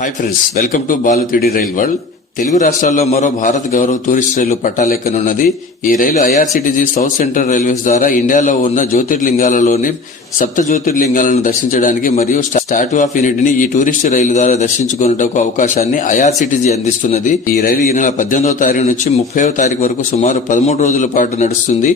Hi friends, welcome to Balu 3D rail world. Telugu రాష్ట్రాల్లో మరో Bharat Gaurav tourist రైలు పట్టాలెక్కనున్నది. ఈ రైలు ఐఆర్సీటీసీ సౌత్ సెంట్రల్ రైల్వేస్ ద్వారా ఇండియాలో ఉన్న జ్యోతిర్లింగాలలోని సప్త జ్యోతిర్లింగాలను దర్శించడానికి మరియు స్టాట్యూ ఆఫ్ యూనిటీని ఈ టూరిస్ట్ రైలు ద్వారా దర్శించుకున్నటకు అవకాశాన్ని ఐఆర్సీటీసీ అందిస్తున్నది. ఈ రైలు ఈ నెల 18వ తారీఖు నుంచి 30వ తారీఖు వరకు సుమారు 13 రోజుల పాటు నడుస్తుంది.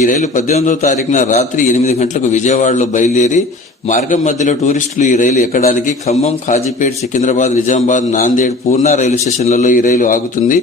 ఈ రైలు 18వ తారీఖున రాత్రి 8 గంటలకు విజయవాడలో బయలుదేరి మార్గం మధ్యలో టూరిస్టులు ఈ రైలు ఎక్కడానికి ఖమ్మం, కాజీపేట్, సికింద్రాబాద్, నిజామాబాద్, నాందేడ్, పూర్ణ రైలు స్టేషన్లలో ఈ రైలు ఆగుతుంది.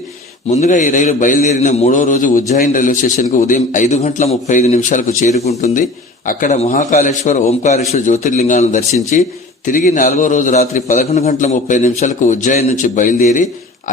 ముందుగా ఈ రైలు బయలుదేరిన 3వ రోజు ఉజ్జయిన్ రైల్వే స్టేషన్ కు ఉదయం 5:35 చేరుకుంటుంది. అక్కడ మహాకాళేశ్వర్, ఓంకారేశ్వర్ జ్యోతిర్లింగాలను దర్శించి తిరిగి 4వ రోజు రాత్రి 11:30 ఉజ్జయిన్ నుంచి బయలుదేరి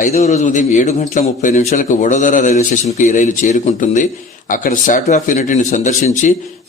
5వ రోజు ఉదయం 7:30 వడోదర రైల్వే స్టేషన్ కు ఈ రైలు చేరుకుంటుంది. అక్కడ స్టాట్యూ ఆఫ్ యూనిటీని సందర్శించి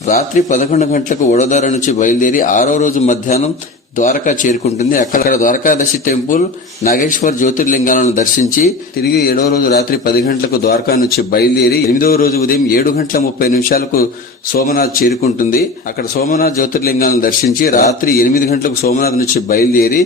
రాత్రి 11 గంటలకు వడోదర నుంచి బయలుదేరి 6వ రోజు మధ్యాహ్నం ద్వారకా చేరుకుంటుంది. అక్కడ ద్వారకాదశి టెంపుల్, నాగేశ్వర్ జ్యోతిర్లింగాలను దర్శించి తిరిగి 7వ రోజు రాత్రి 10 గంటలకు ద్వారకా నుంచి బయలుదేరి 8వ రోజు ఉదయం 7:30 సోమనాథ్ చేరుకుంటుంది. అక్కడ సోమనాథ్ జ్యోతిర్లింగాలను దర్శించి రాత్రి 8 గంటలకు సోమనాథ్ నుంచి బయలుదేరి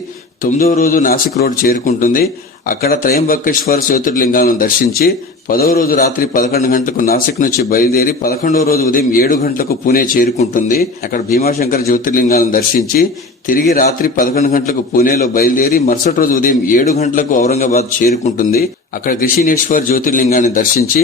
9వ రోజు నాసిక్ రోడ్ చేరుకుంటుంది. అక్కడ త్రయంబకేశ్వర్ జ్యోతిర్లింగాలను దర్శించి 10వ రోజు రాత్రి 11 గంటలకు నాసిక్ నుంచి బయలుదేరి 11వ రోజు ఉదయం 7 గంటలకు పూణే చేరుకుంటుంది. అక్కడ భీమాశంకర్ జ్యోతిర్లింగాలను దర్శించి తిరిగి రాత్రి 11 గంటలకు పూణేలో బయలుదేరి మరుసటి రోజు ఉదయం 7 గంటలకు ఔరంగాబాద్ చేరుకుంటుంది. అక్కడ గిషినేశ్వర్ జ్యోతిర్లింగాన్ని దర్శించి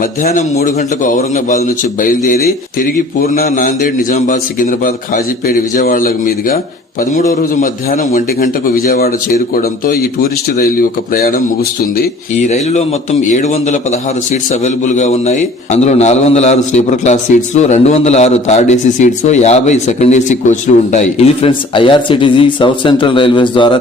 మధ్యాహ్నం 3 గంటలకు ఔరంగాబాద్ నుంచి బయలుదేరి తిరిగి పూర్ణ, నాందేడ్, నిజామాబాద్, సికింద్రాబాద్, కాజీపేట, విజయవాడల మీదుగా 13వ రోజు మధ్యాహ్నం 1 గంటకు విజయవాడ చేరుకోవడంతో ఈ టూరిస్ట్ రైలు యొక్క ప్రయాణం ముగుస్తుంది. ఈ రైలులో మొత్తం 716 సీట్స్ అవైలబుల్ గా ఉన్నాయి. అందులో 406 sleeper class seats, 206 third AC seats, 50 second AC కోచ్లు ఉంటాయి. ఇది friends IRCTC south central railways ద్వారా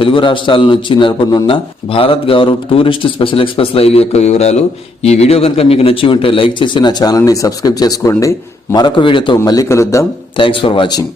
తెలుగు రాష్ట్రాల నుంచి నడపనున్న Bharat Gaurav tourist special express రైలు యొక్క వివరాలు. ఈ వీడియో కనుక మీకు నచ్చి ఉంటే లైక్ చేసి నా ఛానల్ ని సబ్స్క్రైబ్ చేసుకోండి. మరొక వీడియోతో మళ్ళీ కలుద్దాం. Thanks for watching.